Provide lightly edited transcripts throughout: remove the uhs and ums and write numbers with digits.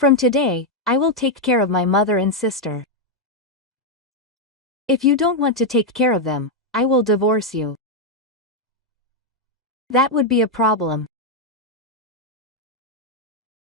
From today, I will take care of my mother and sister. If you don't want to take care of them, I will divorce you. That would be a problem.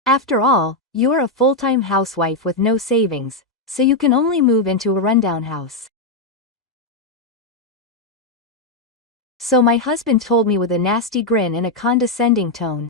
After all, you're a full-time housewife with no savings, so you can only move into a rundown house. So my husband told me with a nasty grin and a condescending tone.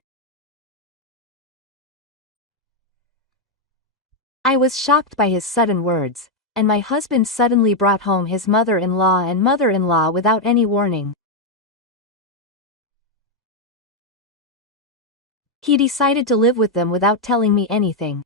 I was shocked by his sudden words, and my husband suddenly brought home his mother-in-law and mother-in-law without any warning. He decided to live with them without telling me anything.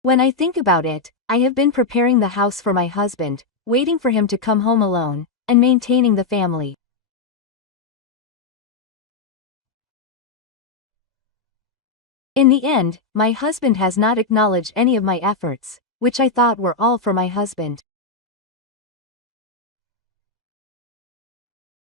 When I think about it, I have been preparing the house for my husband, waiting for him to come home alone, and maintaining the family. In the end, my husband has not acknowledged any of my efforts, which I thought were all for my husband.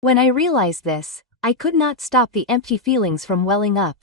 When I realized this, I could not stop the empty feelings from welling up.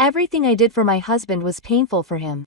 Everything I did for my husband was painful for him.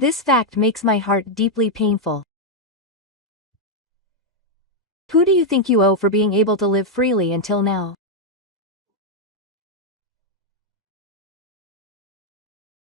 This fact makes my heart deeply painful. Who do you think you owe for being able to live freely until now?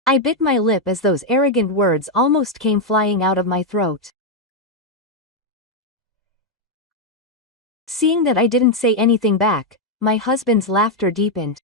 I bit my lip as those arrogant words almost came flying out of my throat. Seeing that I didn't say anything back, my husband's laughter deepened.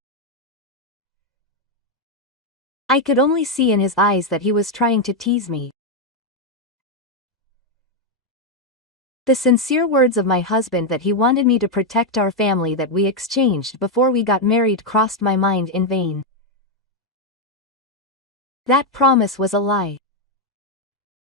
I could only see in his eyes that he was trying to tease me. The sincere words of my husband that he wanted me to protect our family that we exchanged before we got married crossed my mind in vain. That promise was a lie.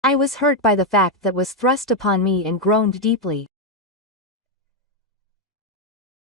I was hurt by the fact that was thrust upon me and groaned deeply.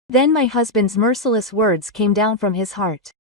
Then my husband's merciless words came down from his heart.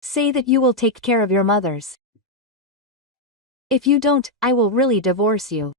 Say that you will take care of your mothers. If you don't, I will really divorce you.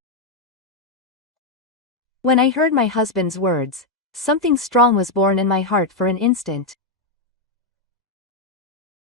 When I heard my husband's words, something strong was born in my heart for an instant.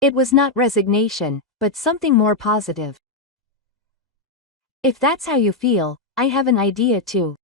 It was not resignation, but something more positive. If that's how you feel, I have an idea too.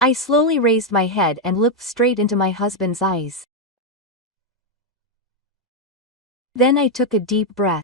I slowly raised my head and looked straight into my husband's eyes. Then I took a deep breath.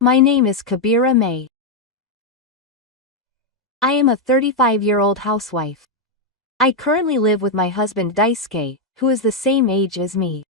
My name is Kabira May. I am a 35-year-old housewife. I currently live with my husband Daisuke, who is the same age as me.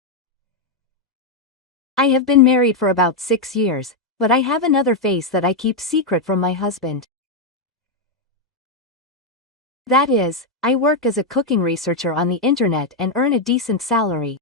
I have been married for about 6 years, but I have another face that I keep secret from my husband. That is, I work as a cooking researcher on the internet and earn a decent salary.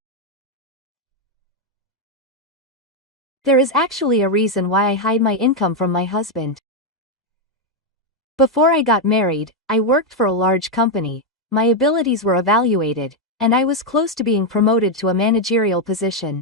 There is actually a reason why I hide my income from my husband. Before I got married, I worked for a large company, my abilities were evaluated, and I was close to being promoted to a managerial position.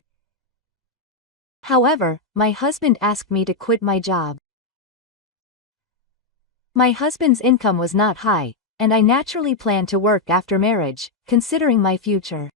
However, my husband asked me to quit my job. My husband's income was not high, and I naturally planned to work after marriage, considering my future.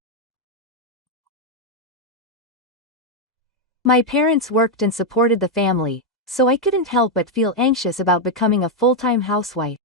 My parents worked and supported the family, so I couldn't help but feel anxious about becoming a full-time housewife.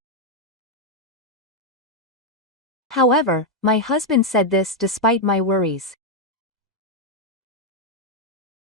However, my husband said this despite my worries.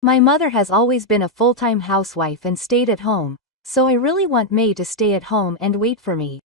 My mother has always been a full-time housewife and stayed at home, so I really want May to stay at home and wait for me.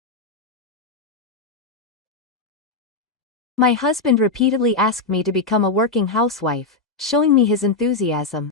My husband repeatedly asked me to become a working housewife, showing me his enthusiasm.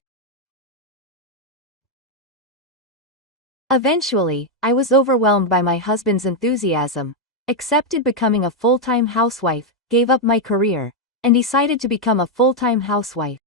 Eventually, I was overwhelmed by my husband's enthusiasm, accepted becoming a full-time housewife, gave up my career, and decided to become a full-time housewife.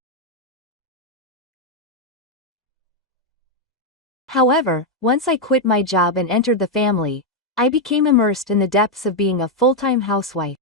However, once I quit my job and entered the family, I became immersed in the depths of being a full-time housewife.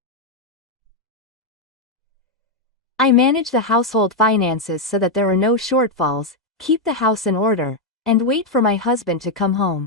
I manage the household finances so that there are no shortfalls, keep the house in order, and wait for my husband to come home.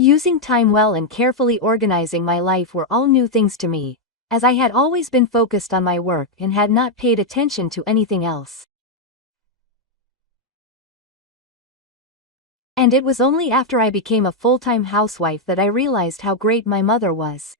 Using time well and carefully organizing my life were all new things to me, as I had always been focused on my work and had not paid attention to anything else. And it was only after I became a full-time housewife that I realized how great my mother was.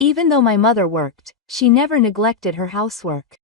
Even though my mother worked, she never neglected her housework.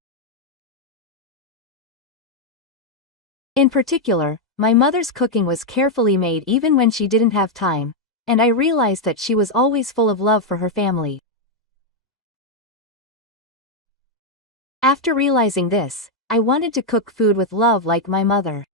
In particular, my mother's cooking was carefully made even when she didn't have time, and I realized that she was always full of love for her family. After realizing this, I wanted to cook food with love like my mother.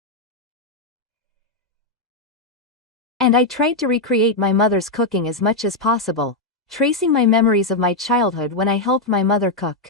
And I tried to recreate my mother's cooking as much as possible, tracing my memories of my childhood when I helped my mother cook.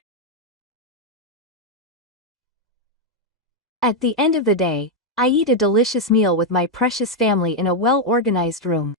At the end of the day, I eat a delicious meal with my precious family in a well-organized room.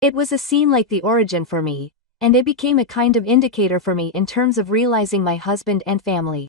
It was a scene like the origin for me, and it became a kind of indicator for me in terms of realizing my husband and family.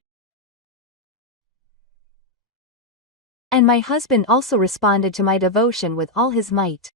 And my husband also responded to my devotion with all his might.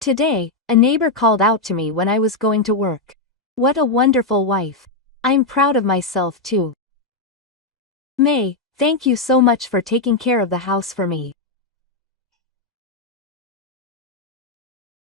Today, a neighbor called out to me when I was going to work. What a wonderful wife. I'm proud of myself too. May, thank you so much for taking care of the house for me.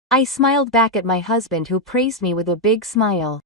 I smiled back at my husband, who praised me with a big smile.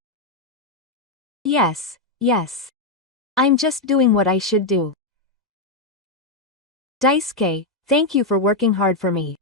Yes, yes. I'm just doing what I should do. Daisuke, thank you for working hard for me.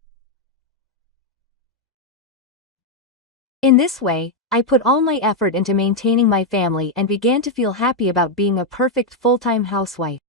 In this way, I put all my effort into maintaining my family and began to feel happy about being a perfect full-time housewife.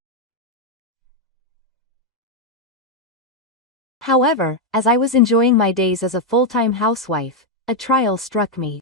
However, as I was enjoying my days as a full-time housewife, a trial struck me.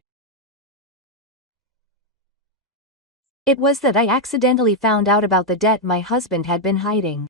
It was that I accidentally found out about the debt my husband had been hiding.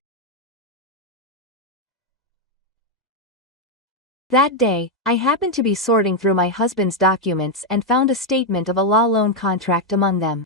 That day, I happened to be sorting through my husband's documents and found a statement of a law loan contract among them.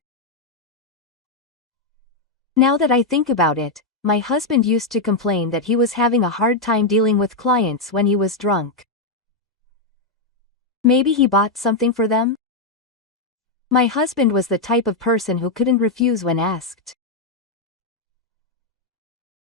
Now that I think about it, my husband used to complain that he was having a hard time dealing with clients when he was drunk. Maybe he bought something for them? My husband was the type of person who couldn't refuse when asked.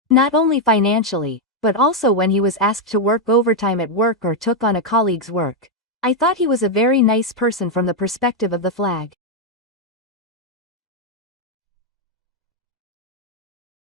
Not only financially, but also when he was asked to work overtime at work or took on a colleague's work. I thought he was a very nice person from the perspective of the flag.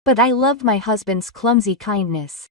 But I loved my husband's clumsy kindness.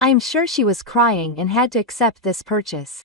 I'm sure she was crying and had to accept this purchase.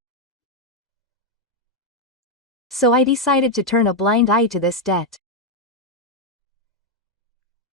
So I decided to turn a blind eye to this debt.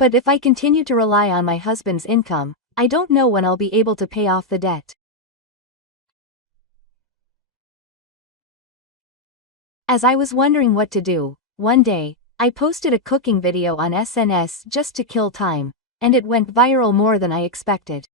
But if I continue to rely on my husband's income, I don't know when I'll be able to pay off the debt. As I was wondering what to do, one day, I posted a cooking video on SNS just to kill time, and it went viral more than I expected.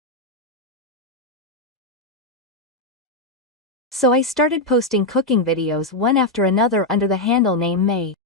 So I started posting cooking videos one after another under the handle name May.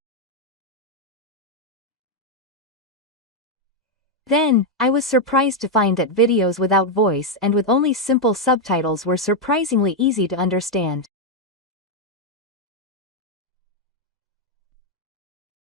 Then, I was surprised to find that videos without voice and with only simple subtitles were surprisingly easy to understand.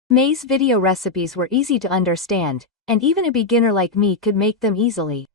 May's video recipes were easy to understand, and even a beginner like me could make them easily.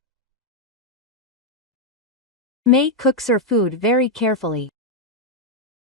May cooks her food very carefully.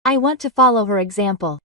I want to follow her example.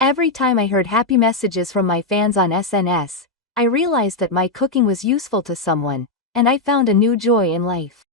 Every time I heard happy messages from my fans on SNS, I realized that my cooking was useful to someone, and I found a new joy in life.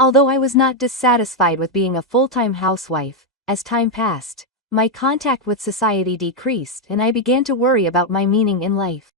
Although I was not dissatisfied with being a full-time housewife, as time passed, my contact with society decreased and I began to worry about my meaning in life.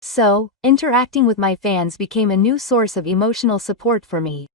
So, interacting with my fans became a new source of emotional support for me.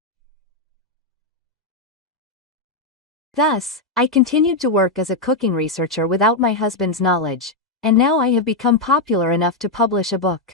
Thus, I continued to work as a cooking researcher without my husband's knowledge, and now I have become popular enough to publish a book.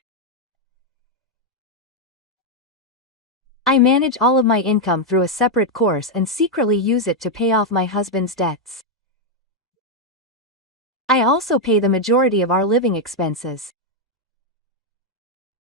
I manage all of my income through a separate course and secretly use it to pay off my husband's debts. I also pay the majority of our living expenses.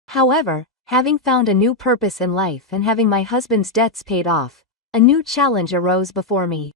However, having found a new purpose in life and having my husband's debts paid off, a new challenge arose before me.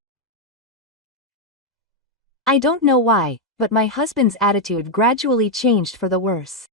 I don't know why, but my husband's attitude gradually changed for the worse.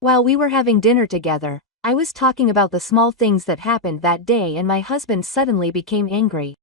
While we were having dinner together, I was talking about the small things that happened that day and my husband suddenly became angry.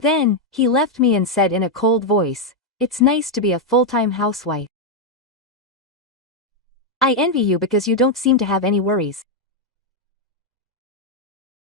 Then, he left me and said in a cold voice, "It's nice to be a full-time housewife. I envy you because you don't seem to have any worries."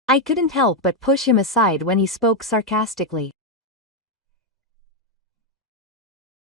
I couldn't help but push him aside when he spoke sarcastically.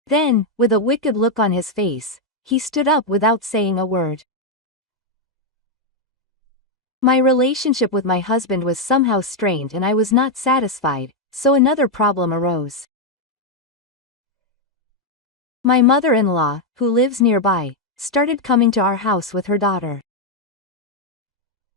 Then, with a wicked look on his face, he stood up without saying a word. My relationship with my husband was somehow strained and I was not satisfied, so another problem arose. My mother-in-law, who lives nearby, started coming to our house with her daughter.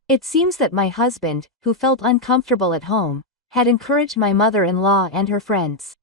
It seems that my husband, who felt uncomfortable at home, had encouraged my mother-in-law and her friends.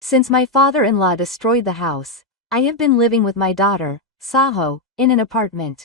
Since my father-in-law destroyed the house, I have been living with my daughter, Saho, in an apartment.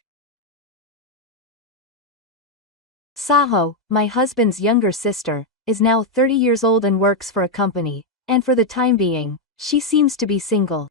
Saho, my husband's younger sister, is now 30 years old and works for a company, and for the time being, she seems to be single.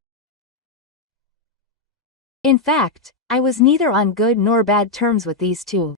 In fact, I was neither on good nor bad terms with these two.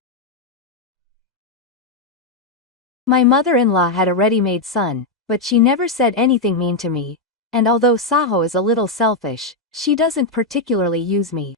My mother-in-law had a ready-made son, but she never said anything mean to me, and although Saho is a little selfish, she doesn't particularly use me.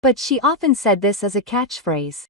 But she often said this as a catchphrase.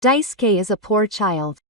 Daisuke is a poor child.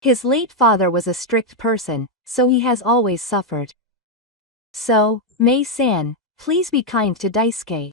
His late father was a strict person, so he has always suffered. So, Mei-san, please be kind to Daisuke.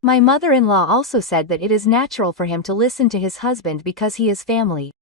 My mother-in-law also said that it is natural for him to listen to his husband because he is family.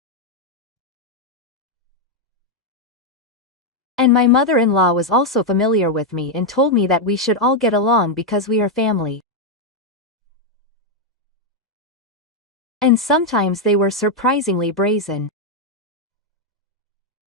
And my mother-in-law was also familiar with me and told me that we should all get along because we are family. And sometimes they were surprisingly brazen.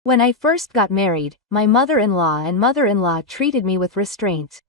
When I first got married, my mother-in-law and mother-in-law treated me with restraint.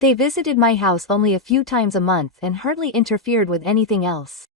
They visited my house only a few times a month and hardly interfered with anything else.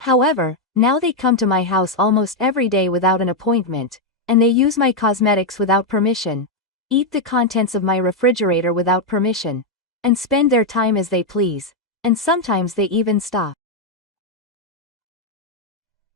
However, now they come to my house almost every day without an appointment, and they use my cosmetics without permission, eat the contents of my refrigerator without permission, and spend their time as they please, and sometimes they even stop.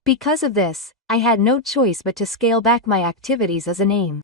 Because of this, I had no choice but to scale back my activities as a name.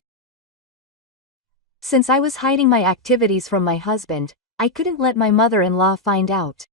Since I was hiding my activities from my husband, I couldn't let my mother-in-law find out.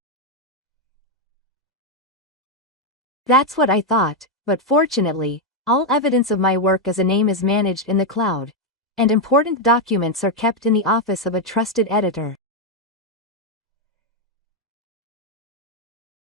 That's what I thought, but fortunately, all evidence of my work as a name is managed in the cloud, and important documents are kept in the office of a trusted editor.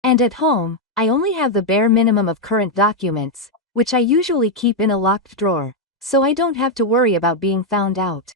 And at home, I only have the bare minimum of current documents, which I usually keep in a locked drawer, so I don't have to worry about being found out.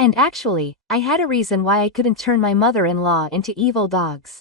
And actually, I had a reason why I couldn't turn my mother-in-law into evil dogs.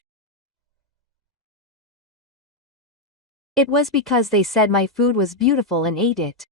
It was because they said my food was beautiful and ate it.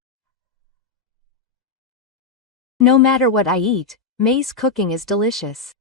No matter what I eat, Mei's cooking is delicious.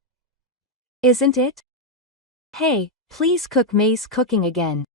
Isn't it? Hey, please cook Mei's cooking again.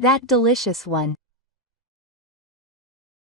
That delicious one.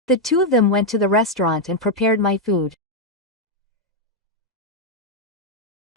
The two of them went to the restaurant and prepared my food.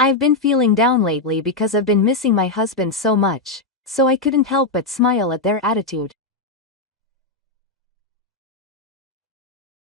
I've been feeling down lately because I've been missing my husband so much, so I couldn't help but smile at their attitude.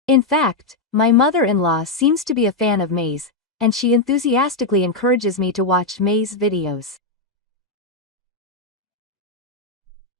In fact, my mother-in-law seems to be a fan of Mei's, and she enthusiastically encourages me to watch Mei's videos.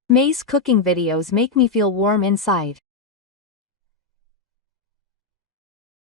Mei's cooking videos make me feel warm inside.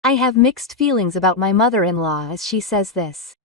I have mixed feelings about my mother-in-law as she says this.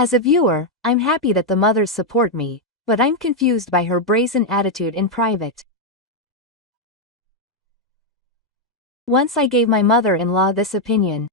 As a viewer, I'm happy that the mothers support me, but I'm confused by her brazen attitude in private. Once I gave my mother-in-law this opinion.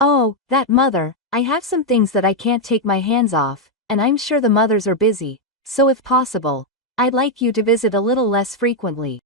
Oh, that mother, I have some things that I can't take my hands off, and I'm sure the mothers are busy, so if possible, I'd like you to visit a little less frequently.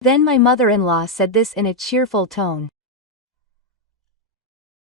Then my mother-in-law said this in a cheerful tone.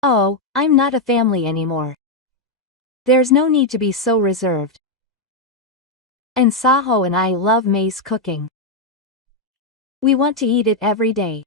Oh, I'm not a family anymore. There's no need to be so reserved. And Saho and I love May's cooking. We want to eat it every day.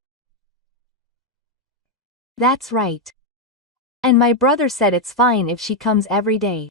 That's right. And my brother said it's fine if she comes every day.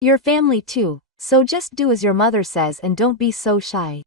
Your family too, so just do as your mother says and don't be so shy.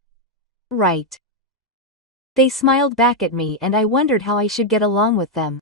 Right. They smiled back at me and I wondered how I should get along with them.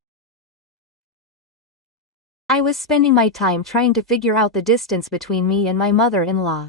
I was spending my time trying to figure out the distance between me and my mother-in-law.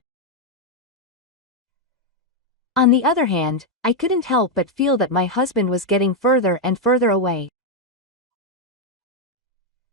On the other hand, I couldn't help but feel that my husband was getting further and further away.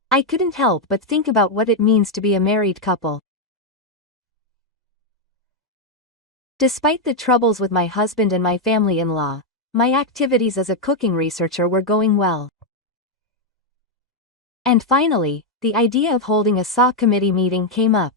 I couldn't help but think about what it means to be a married couple. Despite the troubles with my husband and my family-in-law, my activities as a cooking researcher were going well. And finally, the idea of holding a SAW committee meeting came up.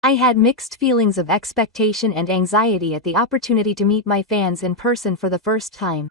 I had mixed feelings of expectation and anxiety at the opportunity to meet my fans in person for the first time.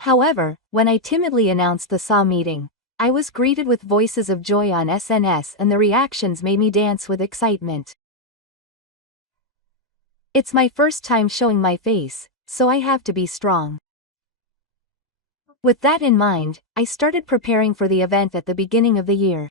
However, when I timidly announced the SAW meeting, I was greeted with voices of joy on SNS and the reactions made me dance with excitement. It's my first time showing my face, so I have to be strong. With that in mind, I started preparing for the event at the beginning of the year.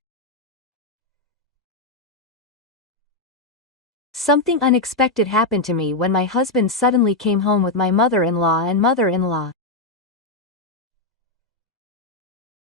Something unexpected happened to me when my husband suddenly came home with my mother-in-law and mother-in-law.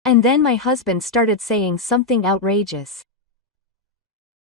And then my husband started saying something outrageous.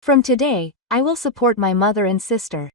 From today, I will support my mother and sister.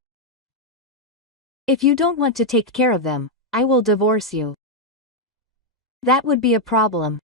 If you don't want to take care of them, I will divorce you. That would be a problem.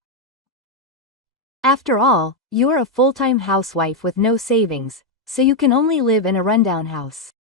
After all, you are a full-time housewife with no savings, so you can only live in a rundown house.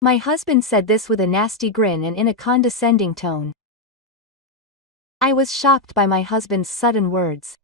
My husband said this with a nasty grin and in a condescending tone. I was shocked by my husband's sudden words.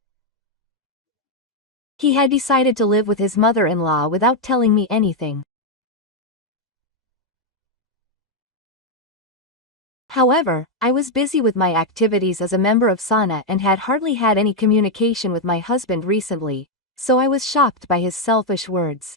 He had decided to live with his mother-in-law without telling me anything. However, I was busy with my activities as a member of SANA and had hardly had any communication with my husband recently, so I was shocked by his selfish words.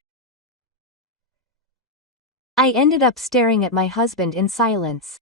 I ended up staring at my husband in silence.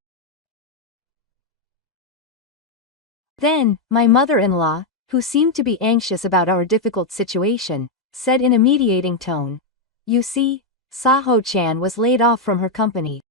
Then, my mother-in-law, who seemed to be anxious about our difficult situation, said in a mediating tone, "You see, Saho-chan was laid off from her company.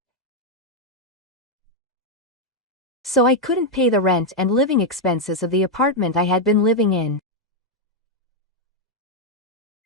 So I couldn't pay the rent and living expenses of the apartment I had been living in."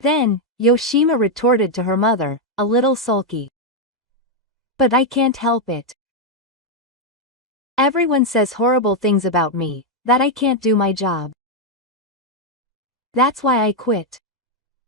Then, Yoshima retorted to her mother, a little sulky. "But I can't help it. Everyone says horrible things about me, that I can't do my job. That's why I quit.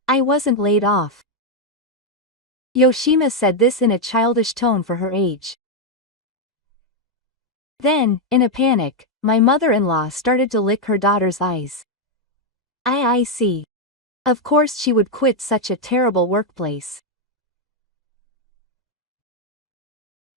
I wasn't laid off." Yoshima said this in a childish tone for her age. Then, in a panic, my mother-in-law started to lick her daughter's eyes. I see. Of course she would quit such a terrible workplace.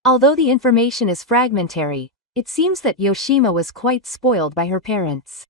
Although the information is fragmentary, it seems that Yoshima was quite spoiled by her parents.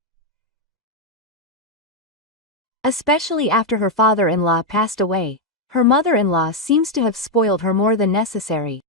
Especially after her father-in-law passed away, her mother-in-law seems to have spoiled her more than necessary.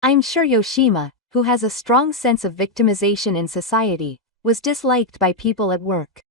I'm sure Yoshima, who has a strong sense of victimization in society, was disliked by people at work.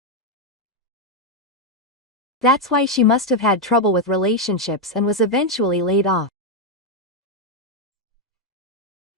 That's why she must have had trouble with relationships and was eventually laid off.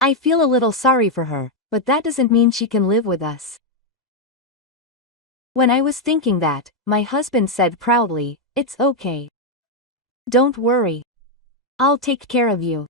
I feel a little sorry for her, but that doesn't mean she can live with us. When I was thinking that, my husband said proudly, "It's okay. Don't worry. I'll take care of you."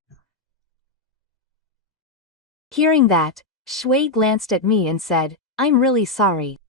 Hearing that, Shui glanced at me and said, "I'm really sorry.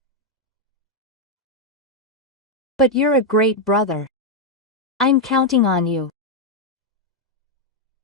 But you're a great brother. I'm counting on you."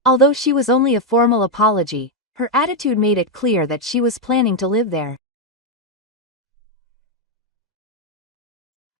Although she was only a formal apology, her attitude made it clear that she was planning to live there.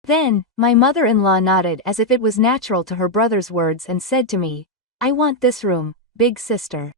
Then, my mother-in-law nodded as if it was natural to her brother's words and said to me, "I want this room, big sister."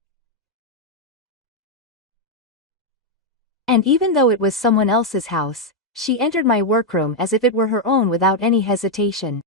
And even though it was someone else's house, she entered my workroom as if it were her own without any hesitation.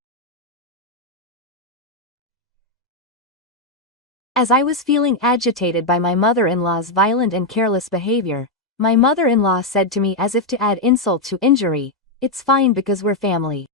As I was feeling agitated by my mother-in-law's violent and careless behavior, my mother-in-law said to me as if to add insult to injury, "It's fine because we're family.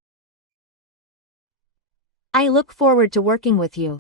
I look forward to working with you."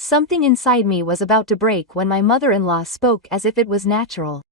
Something inside me was about to break when my mother-in-law spoke as if it was natural.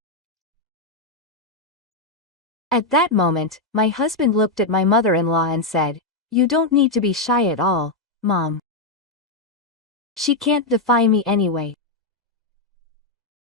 At that moment, my husband looked at my mother-in-law and said, "You don't need to be shy at all, Mom. She can't defy me anyway."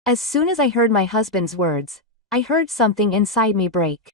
As soon as I heard my husband's words, I heard something inside me break.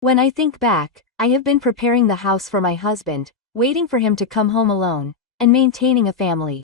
When I think back, I have been preparing the house for my husband, waiting for him to come home alone, and maintaining a family.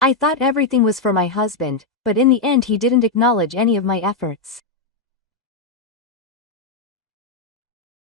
I thought everything was for my husband, but in the end he didn't acknowledge any of my efforts.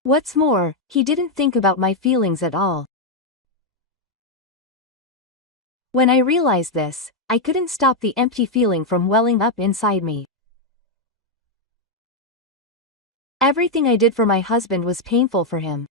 What's more, he didn't think about my feelings at all. When I realized this, I couldn't stop the empty feeling from welling up inside me. Everything I did for my husband was painful for him.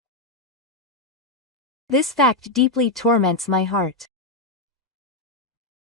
This fact deeply torments my heart.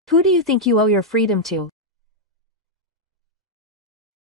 Who do you think you owe your freedom to?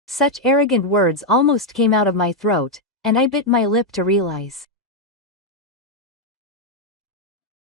Such arrogant words almost came out of my throat, and I bit my lip to realize.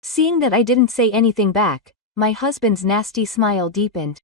Seeing that I didn't say anything back, my husband's nasty smile deepened.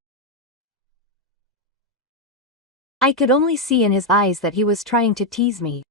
I could only see in his eyes that he was trying to tease me.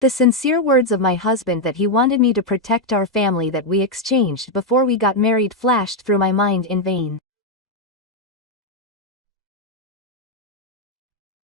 The sincere words of my husband that he wanted me to protect our family that we exchanged before we got married flashed through my mind in vain.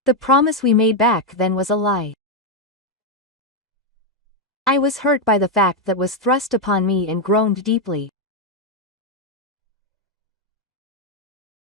The promise we made back then was a lie. I was hurt by the fact that was thrust upon me and groaned deeply.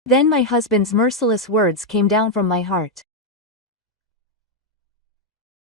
Then my husband's merciless words came down from my heart.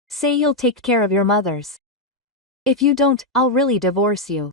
"Say you'll take care of your mothers. If you don't, I'll really divorce you."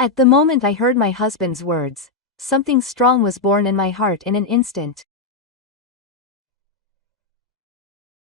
At the moment I heard my husband's words, something strong was born in my heart in an instant.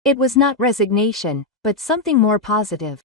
It was not resignation, but something more positive.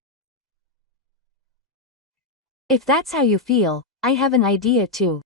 If that's how you feel, I have an idea too.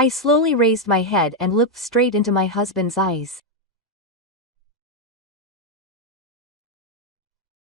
I slowly raised my head and looked straight into my husband's eyes.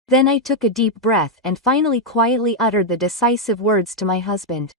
Then I took a deep breath and finally quietly uttered the decisive words to my husband.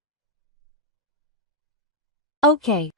"Okay.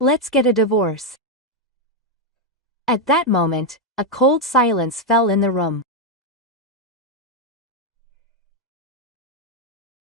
Let's get a divorce." At that moment, a cold silence fell in the room.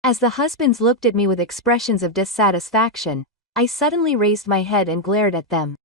As the husbands looked at me with expressions of dissatisfaction, I suddenly raised my head and glared at them.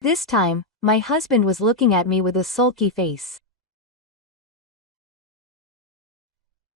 This time, my husband was looking at me with a sulky face.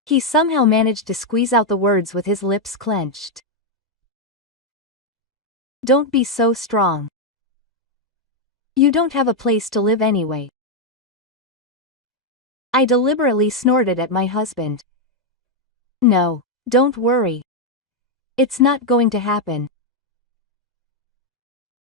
He somehow managed to squeeze out the words with his lips clenched. "Don't be so strong. You don't have a place to live anyway." I deliberately snorted at my husband. "No, don't worry. It's not going to happen."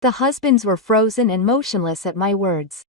The husbands were frozen and motionless at my words.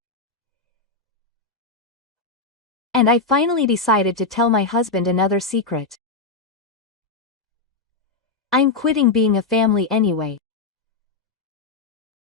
And I finally decided to tell my husband another secret. "I'm quitting being a family anyway.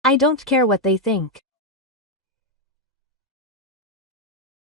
I don't care what they think."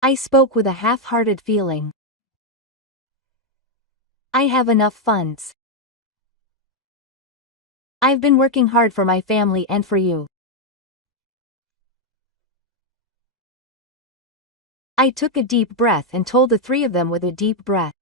I spoke with a half-hearted feeling. I have enough funds. I've been working hard for my family and for you. I took a deep breath and told the three of them with a deep breath.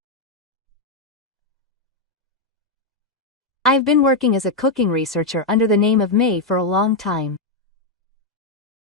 I've been working as a cooking researcher under the name of May for a long time.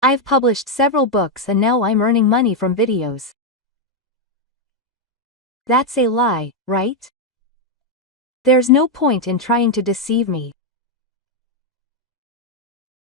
I've published several books and now I'm earning money from videos. That's a lie, right? There's no point in trying to deceive me.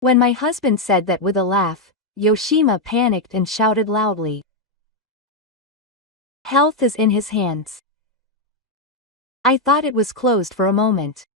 When my husband said that with a laugh, Yoshima panicked and shouted loudly. Health is in his hands. I thought it was closed for a moment.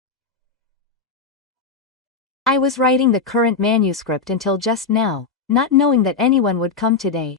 I was writing the current manuscript until just now, not knowing that anyone would come today.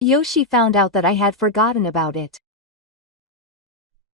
Yoshi found out that I had forgotten about it.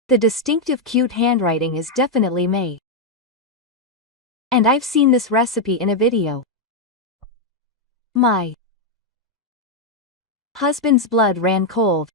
The distinctive cute handwriting is definitely May. And I've seen this recipe in a video. My husband's blood ran cold.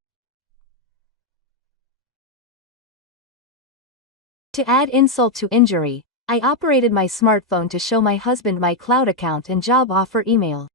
To add insult to injury, I operated my smartphone to show my husband my cloud account and job offer email.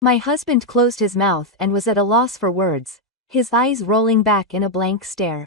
My husband closed his mouth and was at a loss for words, his eyes rolling back in a blank stare.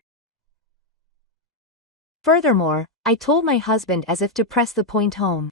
Furthermore, I told my husband as if to press the point home.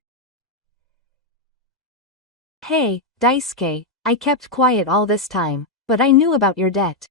Hey, Daisuke, I kept quiet all this time, but I knew about your debt.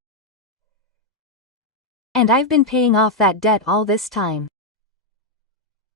And I've been paying off that debt all this time.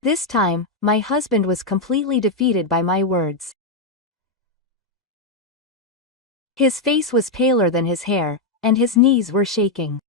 This time, my husband was completely defeated by my words. His face was paler than his hair, and his knees were shaking.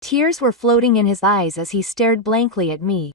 Tears were floating in his eyes as he stared blankly at me.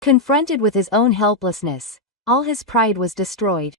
Confronted with his own helplessness, all his pride was destroyed.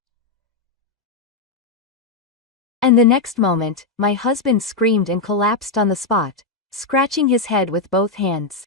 And the next moment, my husband screamed and collapsed on the spot, scratching his head with both hands.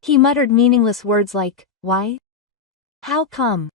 He muttered meaningless words like, "Why? How come?"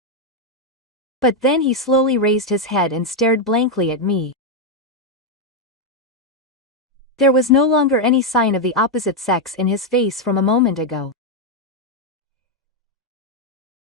But then he slowly raised his head and stared blankly at me. There was no longer any sign of the opposite sex in his face from a moment ago.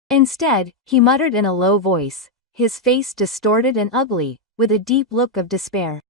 Instead, he muttered in a low voice, his face distorted and ugly, with a deep look of despair.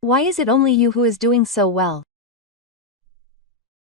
Why is it only you who is doing so well?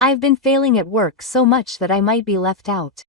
I've been failing at work so much that I might be left out.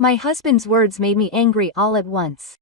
My husband's words made me angry all at once.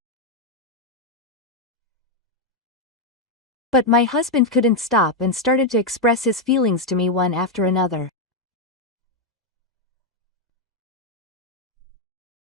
But my husband couldn't stop and started to express his feelings to me one after another.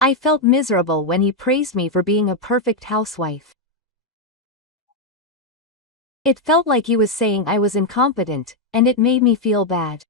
I felt miserable when he praised me for being a perfect housewife. It felt like he was saying I was incompetent, and it made me feel bad.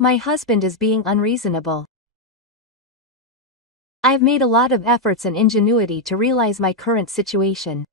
My husband is being unreasonable. I've made a lot of efforts and ingenuity to realize my current situation.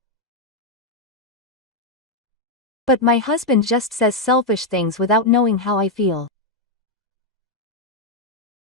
But my husband just says selfish things without knowing how I feel.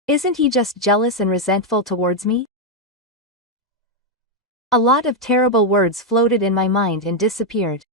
Isn't he just jealous and resentful towards me? A lot of terrible words floated in my mind and disappeared.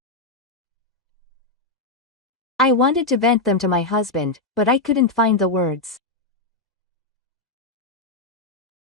I wanted to vent them to my husband, but I couldn't find the words.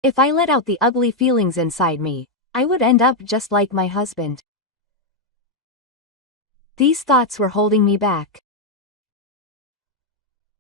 If I let out the ugly feelings inside me, I would end up just like my husband. These thoughts were holding me back.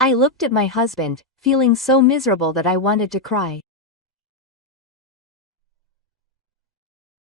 I looked at my husband, feeling so miserable that I wanted to cry.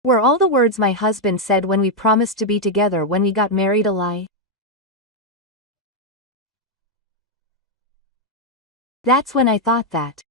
Were all the words my husband said when we promised to be together when we got married a lie? That's when I thought that.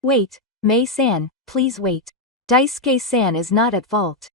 Wait, Mei-san, please wait. Daisuke-san is not at fault.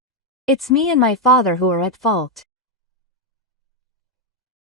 It's me and my father who are at fault.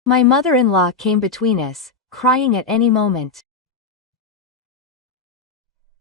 My mother-in-law came between us, crying at any moment.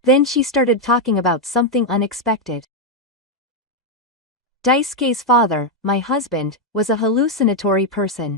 Then she started talking about something unexpected. Daisuke's father, my husband, was a hallucinatory person.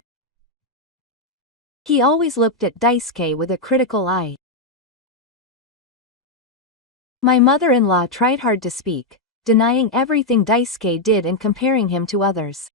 He always looked at Daisuke with a critical eye. My mother-in-law tried hard to speak, denying everything Daisuke did and comparing him to others.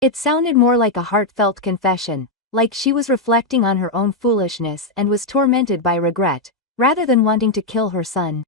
It sounded more like a heartfelt confession, like she was reflecting on her own foolishness and was tormented by regret, rather than wanting to kill her son.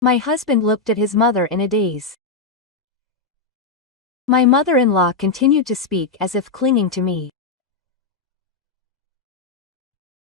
My husband looked at his mother in a daze. My mother-in-law continued to speak as if clinging to me.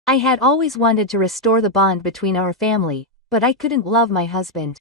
I had always wanted to restore the bond between our family, but I couldn't love my husband.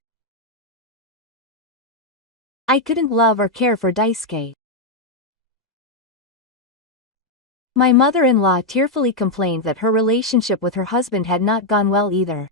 I couldn't love or care for Daisuke. My mother-in-law tearfully complained that her relationship with her husband had not gone well either.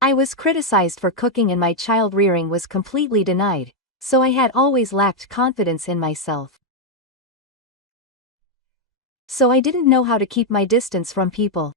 I was criticized for cooking and my child rearing was completely denied, so I had always lacked confidence in myself. So I didn't know how to keep my distance from people.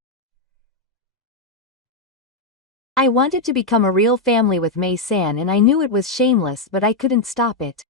I wanted to become a real family with Mei-san and I knew it was shameless but I couldn't stop it.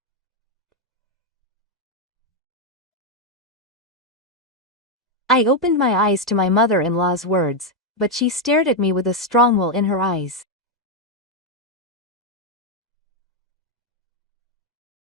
I opened my eyes to my mother-in-law's words, but she stared at me with a strong will in her eyes.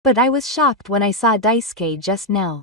But I was shocked when I saw Daisuke just now.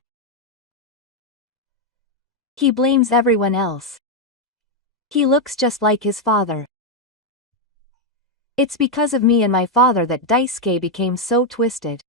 He blames everyone else. He looks just like his father. It's because of me and my father that Daisuke became so twisted.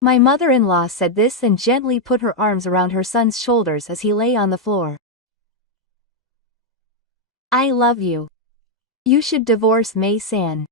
My mother-in-law said this and gently put her arms around her son's shoulders as he lay on the floor. I love you. You should divorce Mei-san.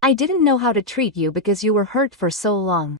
I didn't know how to treat you because you were hurt for so long.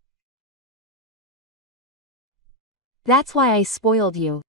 That's why I spoiled you.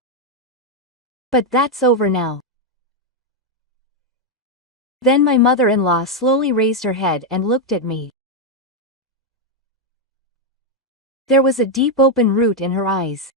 But that's over now. Then my mother-in-law slowly raised her head and looked at me. There was a deep open root in her eyes.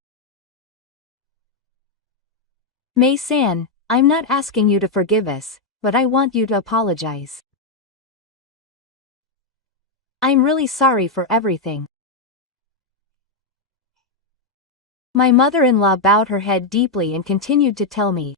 Mei-san, I'm not asking you to forgive us, but I want you to apologize. I'm really sorry for everything. My mother-in-law bowed her head deeply and continued to tell me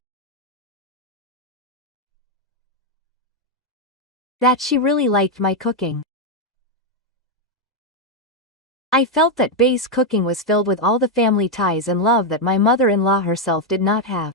that she really liked my cooking. I felt that Bei's cooking was filled with all the family ties and love that my mother-in-law herself did not have.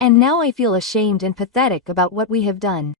And now I feel ashamed and pathetic about what we have done.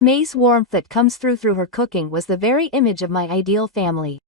Mei's warmth that comes through her cooking was the very image of my ideal family.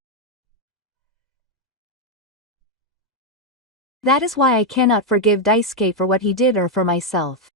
That is why I cannot forgive Daisuke for what he did or for myself.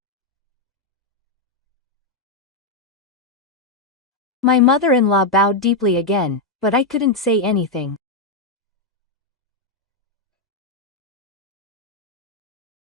My mother-in-law bowed deeply again, but I couldn't say anything.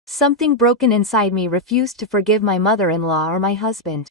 Something broken inside me refused to forgive my mother-in-law or my husband.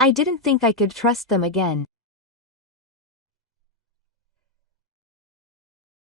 I didn't think I could trust them again.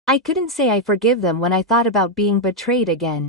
I couldn't say I forgive them when I thought about being betrayed again.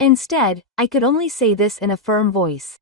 Instead, I could only say this in a firm voice.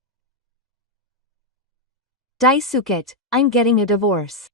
Daisuke, I'm getting a divorce.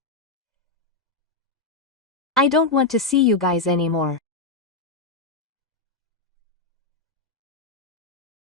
I don't want to see you guys anymore.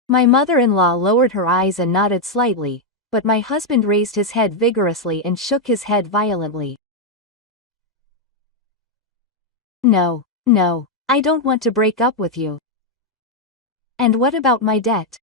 My mother-in-law lowered her eyes and nodded slightly, but my husband raised his head vigorously and shook his head violently. No, I don't want to break up with you. And what about my debt?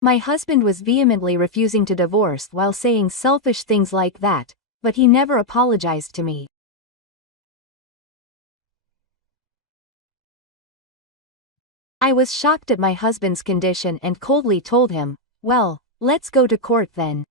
My husband was vehemently refusing to divorce while saying selfish things like that, but he never apologized to me. I was shocked at my husband's condition and coldly told him, well, let's go to court then.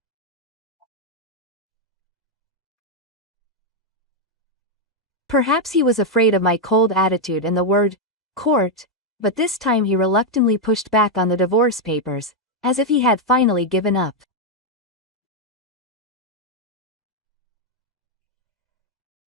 Perhaps he was afraid of my cold attitude and the word, court, but this time he reluctantly pushed back on the divorce papers, as if he had finally given up.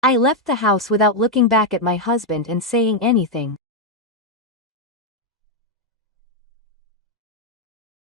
I left the house without looking back at my husband and saying anything.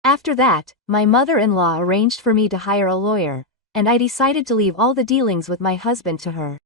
After that, my mother-in-law arranged for me to hire a lawyer, and I decided to leave all the dealings with my husband to her.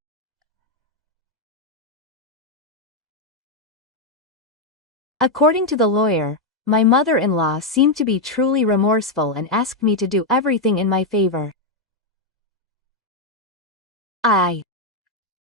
According to the lawyer, my mother-in-law seemed to be truly remorseful and asked me to do everything in my favor. I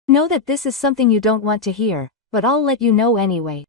know that this is something you don't want to hear, but I'll let you know anyway.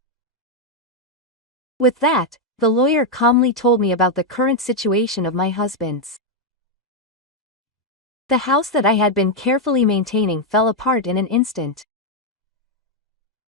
With that, the lawyer calmly told me about the current situation of my husband's. The house that I had been carefully maintaining fell apart in an instant.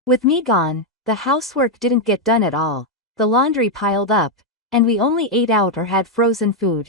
With me gone, the housework didn't get done at all, the laundry piled up, and we only ate out or had frozen food.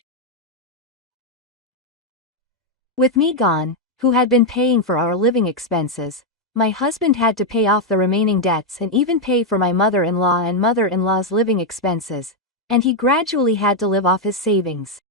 With me gone, who had been paying for our living expenses, my husband had to pay off the remaining debts and even pay for my mother-in-law and mother-in-law's living expenses, and he gradually had to live off his savings.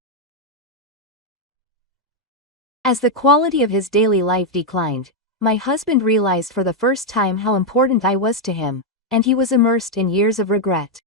As the quality of his daily life declined, my husband realized for the first time how important I was to him, and he was immersed in years of regret.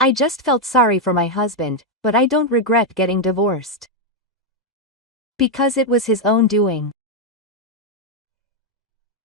I just felt sorry for my husband, but I don't regret getting divorced. Because it was his own doing.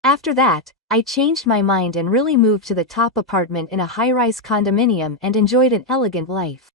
After that, I changed my mind and really moved to the top apartment in a high-rise condominium and enjoyed an elegant life.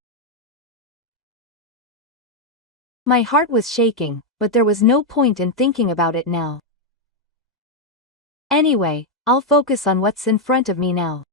My heart was shaking, but there was no point in thinking about it now. Anyway, I'll focus on what's in front of me now.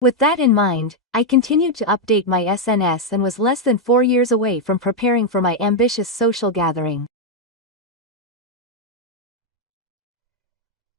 With that in mind, I continued to update my SNS and was less than 4 years away from preparing for my ambitious social gathering.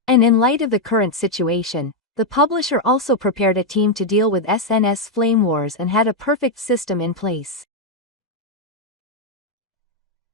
And in light of the current situation, the publisher also prepared a team to deal with SNS flame wars and had a perfect system in place.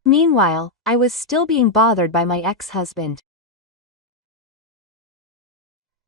Meanwhile, I was still being bothered by my ex-husband.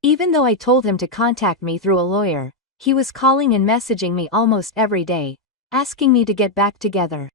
Even though I told him to contact me through a lawyer, he was calling and messaging me almost every day, asking me to get back together.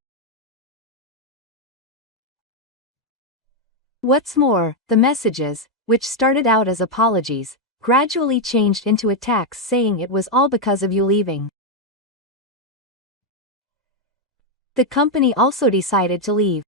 What's more, the messages, which started out as apologies, gradually changed into attacks saying it was all because of you leaving. The company also decided to leave.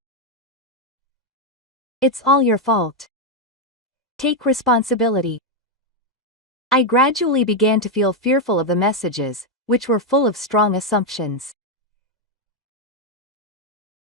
It's all your fault. Take responsibility. I gradually began to feel fearful of the messages, which were full of strong assumptions.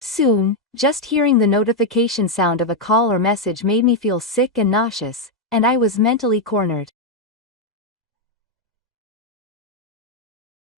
Soon, just hearing the notification sound of a call or message made me feel sick and nauseous, and I was mentally cornered.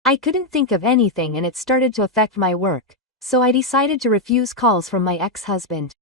I couldn't think of anything and it started to affect my work, so I decided to refuse calls from my ex-husband.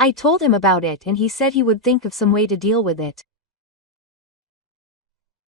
I told him about it and he said he would think of some way to deal with it.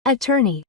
Attorney.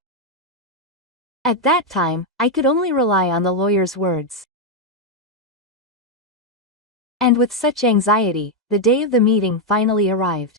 At that time, I could only rely on the lawyer's words. And with such anxiety, the day of the meeting finally arrived.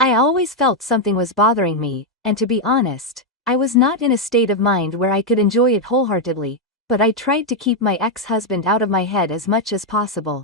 I always felt something was bothering me, and to be honest, I was not in a state of mind where I could enjoy it wholeheartedly, but I tried to keep my ex-husband out of my head as much as possible.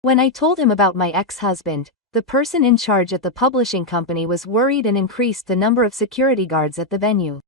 When I told him about my ex-husband, the person in charge at the publishing company was worried and increased the number of security guards at the venue.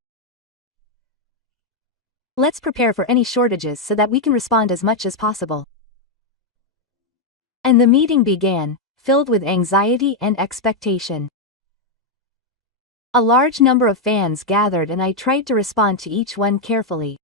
Let's prepare for any shortages so that we can respond as much as possible. And the meeting began, filled with anxiety and expectation. A large number of fans gathered and I tried to respond to each one carefully.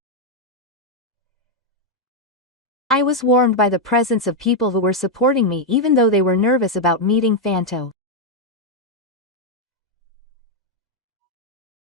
I was warmed by the presence of people who were supporting me even though they were nervous about meeting Fanto.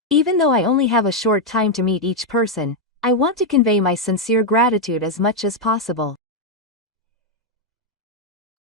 Even though I only have a short time to meet each person, I want to convey my sincere gratitude as much as possible.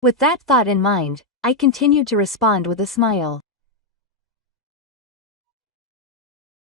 With that thought in mind, I continued to respond with a smile.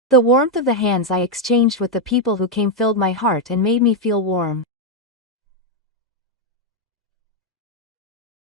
The warmth of the hands I exchanged with the people who came filled my heart and made me feel warm.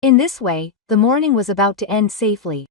In this way, the morning was about to end safely.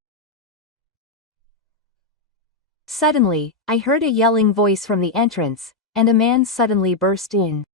Suddenly, I heard a yelling voice from the entrance, and a man suddenly burst in.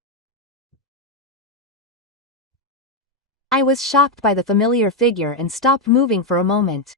I was shocked by the familiar figure and stopped moving for a moment.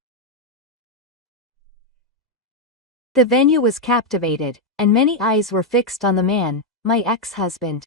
The venue was captivated, and many eyes were fixed on the man, my ex-husband.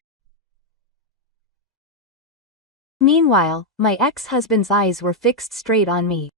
Meanwhile, my ex-husband's eyes were fixed straight on me.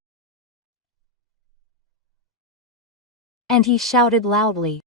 And he shouted loudly.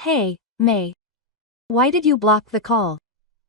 "Hey, May. Why did you block the call?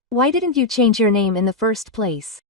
Why didn't you change your name in the first place?"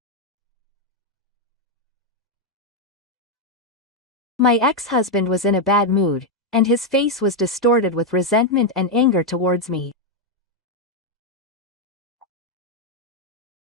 My ex-husband was in a bad mood, and his face was distorted with resentment and anger towards me.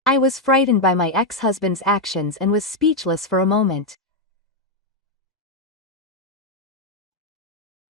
I was frightened by my ex-husband's actions and was speechless for a moment.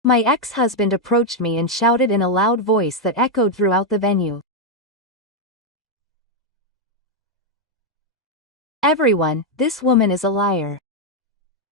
My ex-husband approached me and shouted in a loud voice that echoed throughout the venue. "Everyone, this woman is a liar.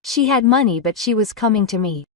She had money but she was coming to me."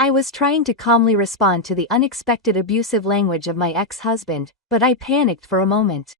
I was trying to calmly respond to the unexpected abusive language of my ex-husband, but I panicked for a moment.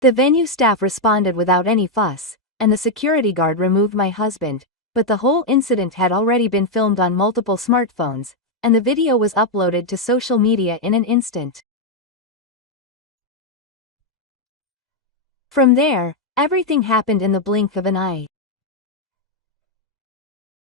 The venue staff responded without any fuss, and the security guard removed my husband, but the whole incident had already been filmed on multiple smartphones, and the video was uploaded to social media in an instant. From there, everything happened in the blink of an eye.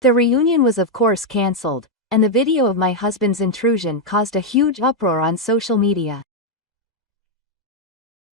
The reunion was of course cancelled, and the video of my husband's intrusion caused a huge uproar on social media.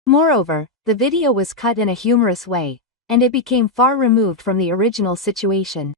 Moreover, the video was cut in a humorous way, and it became far removed from the original situation.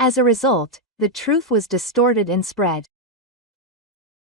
As a result, the truth was distorted and spread.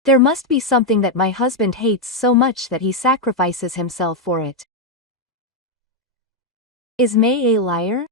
There must be something that my husband hates so much that he sacrifices himself for it. Is May a liar?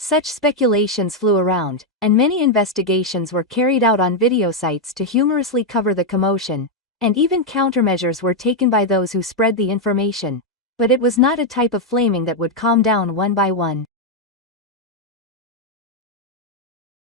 Such speculations flew around, and many investigations were carried out on video sites to humorously cover the commotion, and even countermeasures were taken by those who spread the information, but it was not a type of flaming that would calm down one by one.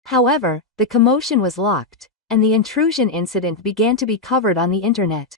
However, the commotion was locked, and the intrusion incident began to be covered on the internet.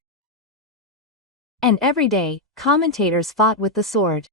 And every day, commentators fought with the sword.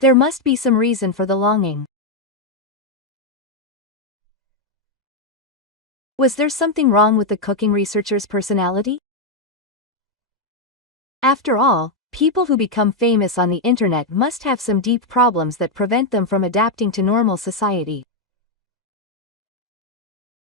There must be some reason for the longing. Was there something wrong with the cooking researcher's personality? After all, people who become famous on the internet must have some deep problems that prevent them from adapting to normal society.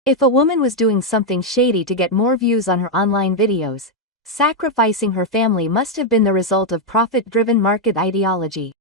If a woman was doing something shady to get more views on her online videos, sacrificing her family must have been the result of profit-driven market ideology.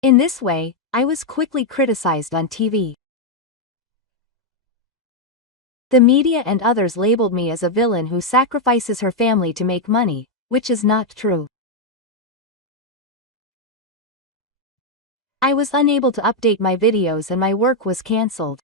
In this way, I was quickly criticized on TV. The media and others labeled me as a villain who sacrifices her family to make money, which is not true. I was unable to update my videos and my work was cancelled.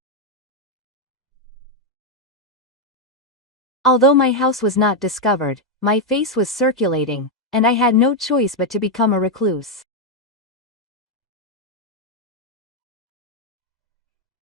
Although my house was not discovered, my face was circulating, and I had no choice but to become a recluse.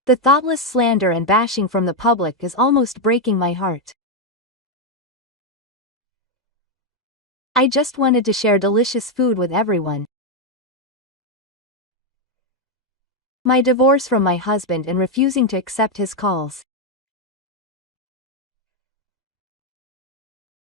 The thoughtless slander and bashing from the public is almost breaking my heart. I just wanted to share delicious food with everyone. My divorce from my husband and refusing to accept his calls.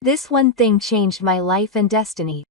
This one thing changed my life and destiny.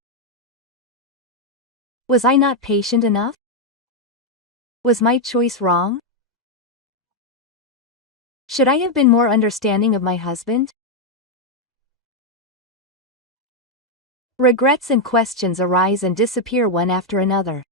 Was I not patient enough? Was my choice wrong? Should I have been more understanding of my husband? Regrets and questions arise and disappear one after another.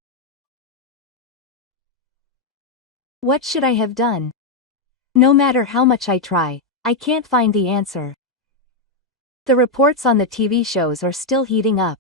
What should I have done? No matter how much I try, I can't find the answer. The reports on the TV shows are still heating up.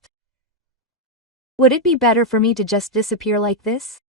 Would it be better for me to just disappear like this?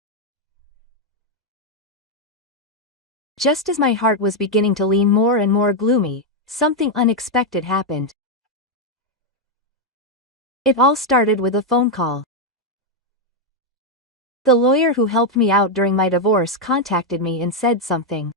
Just as my heart was beginning to lean more and more gloomy, something unexpected happened. It all started with a phone call. The lawyer who helped me out during my divorce contacted me and said something.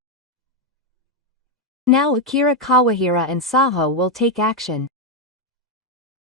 Now Akira Kawahira and Saho will take action.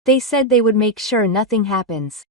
They said they would make sure nothing happens.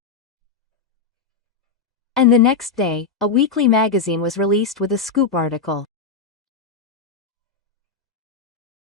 And the next day, a weekly magazine was released with a scoop article.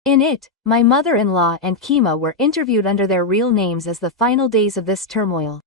In it, my mother-in-law and Kima were interviewed under their real names as the final days of this turmoil.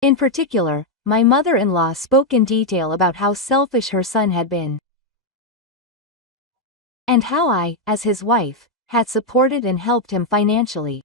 In particular, my mother-in-law spoke in detail about how selfish her son had been. And how I, as his wife, had supported and helped him financially.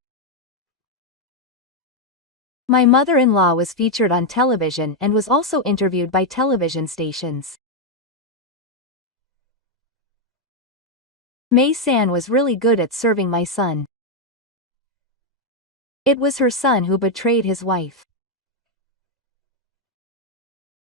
My mother-in-law was featured on television and was also interviewed by television stations. Mei-san was really good at serving my son. It was her son who betrayed his wife.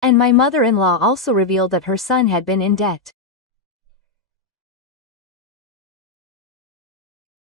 And my mother-in-law also revealed that her son had been in debt.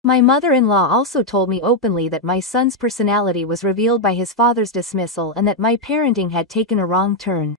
My mother-in-law also told me openly that my son's personality was revealed by his father's dismissal and that my parenting had taken a wrong turn.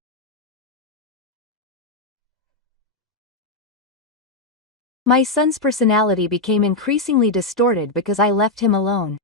My son's personality became increasingly distorted because I left him alone.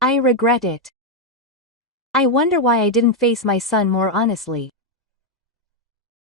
I regret it. I wonder why I didn't face my son more honestly.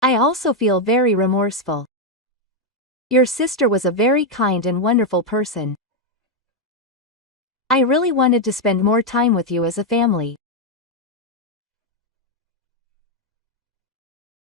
I also feel very remorseful. Your sister was a very kind and wonderful person. I really wanted to spend more time with you as a family.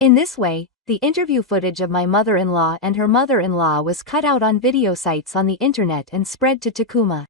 In this way, the interview footage of my mother-in-law and her mother-in-law was cut out on video sites on the internet and spread to Takuma.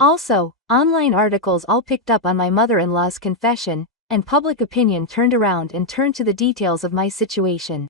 Also, online articles all picked up on my mother-in-law's confession, and public opinion turned around and turned to the details of my situation.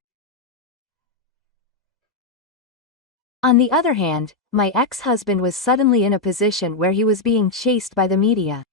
On the other hand, my ex-husband was suddenly in a position where he was being chased by the media.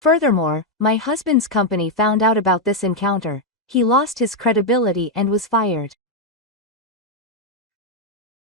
Furthermore, my husband's company found out about this encounter, he lost his credibility and was fired.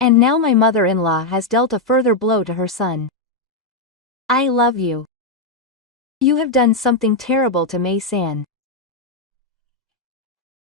And now my mother-in-law has dealt a further blow to her son. I love you. You have done something terrible to Mei-san.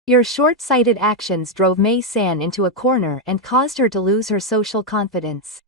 Your short-sighted actions drove Mei-san into a corner and caused her to lose her social confidence.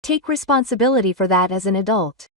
Take responsibility for that as an adult.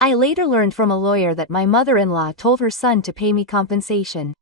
I later learned from a lawyer that my mother-in-law told her son to pay me compensation.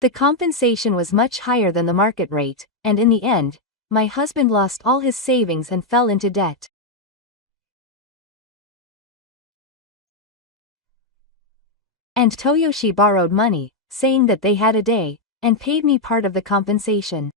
The compensation was much higher than the market rate, and in the end, my husband lost all his savings and fell into debt. And Toyoshi borrowed money, saying that they had a day, and paid me part of the compensation.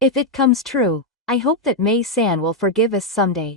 If it comes true, I hope that Mei-san will forgive us someday.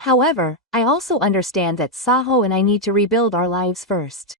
However, I also understand that Saho and I need to rebuild our lives first.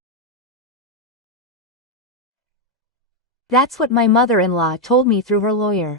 That's what my mother-in-law told me through her lawyer.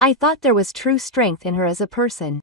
I thought there was true strength in her as a person.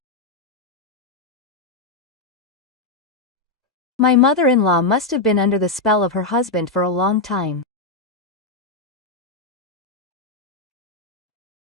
My mother-in-law must have been under the spell of her husband for a long time.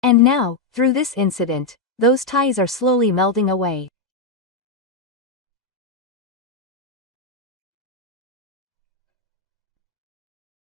And now, through this incident, those ties are slowly melting away.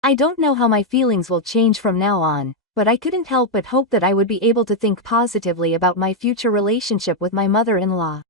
I don't know how my feelings will change from now on, but I couldn't help but hope that I would be able to think positively about my future relationship with my mother-in-law.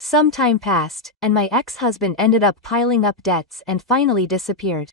Some time passed, and my ex-husband ended up piling up debts and finally disappeared.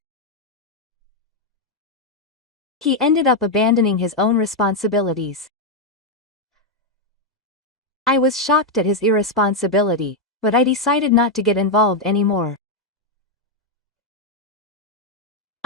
He ended up abandoning his own responsibilities. I was shocked at his irresponsibility, but I decided not to get involved anymore.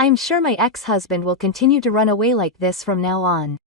I'm sure my ex-husband will continue to run away like this from now on.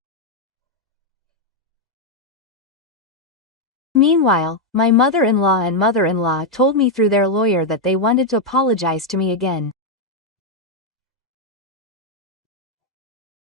Meanwhile, my mother-in-law and mother-in-law told me through their lawyer that they wanted to apologize to me again.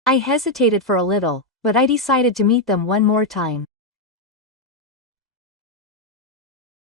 I hesitated for a little, but I decided to meet them one more time.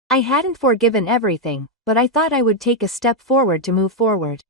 I hadn't forgiven everything, but I thought I would take a step forward to move forward.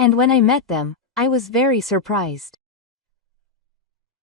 And when I met them, I was very surprised.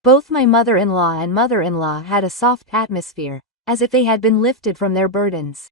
Both my mother-in-law and mother-in-law had a soft atmosphere, as if they had been lifted from their burdens.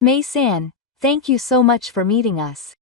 May-san, thank you so much for meeting us.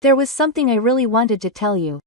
There was something I really wanted to tell you.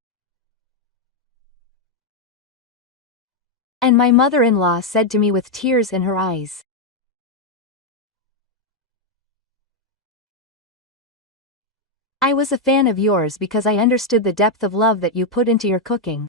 And my mother-in-law said to me with tears in her eyes. I was a fan of yours because I understood the depth of love that you put into your cooking.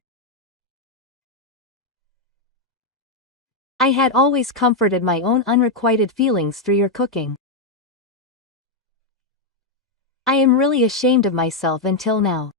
I had always comforted my own unrequited feelings through your cooking. I am really ashamed of myself until now.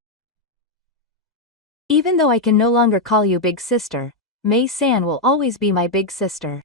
Even though I can no longer call you big sister, May-san will always be my big sister.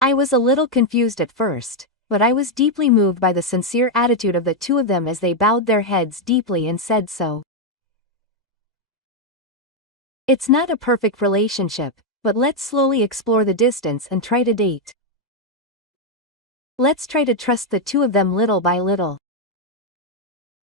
I was a little confused at first, but I was deeply moved by the sincere attitude of the two of them as they bowed their heads deeply and said so. It's not a perfect relationship, but let's slowly explore the distance and try to date. Let's try to trust the two of them little by little.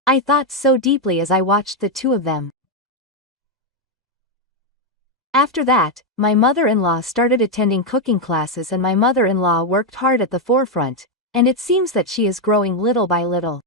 I thought so deeply as I watched the two of them. After that, my mother-in-law started attending cooking classes and my mother-in-law worked hard at the forefront, and it seems that she is growing little by little.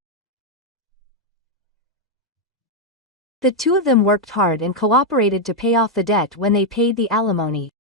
The two of them worked hard and cooperated to pay off the debt when they paid the alimony.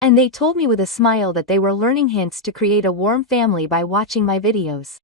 And they told me with a smile that they were learning hints to create a warm family by watching my videos.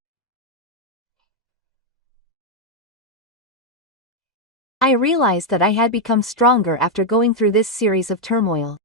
I realized that I had become stronger after going through this series of turmoil.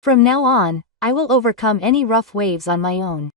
From now on, I will overcome any rough waves on my own.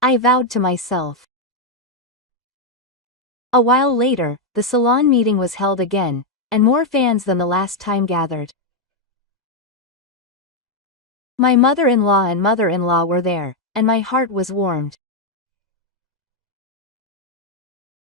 I vowed to myself. A while later, the salon meeting was held again, and more fans than the last time gathered. My mother-in-law and mother-in-law were there, and my heart was warmed.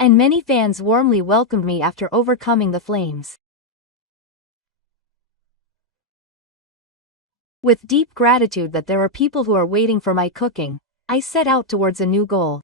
And many fans warmly welcomed me after overcoming the flames. With deep gratitude that there are people who are waiting for my cooking, I set out towards a new goal.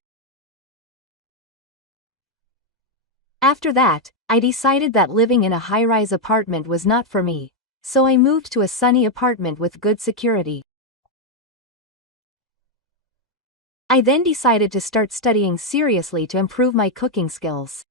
After that, I decided that living in a high-rise apartment was not for me, so I moved to a sunny apartment with good security. I then decided to start studying seriously to improve my cooking skills.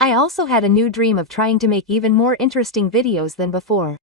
I also had a new dream of trying to make even more interesting videos than before.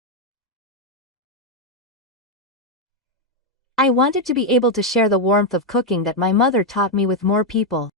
I wanted to be able to share the warmth of cooking that my mother taught me with more people.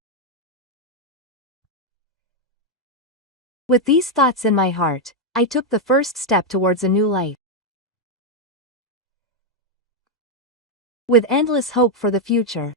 With these thoughts in my heart, I took the first step towards a new life. With endless hope for the future.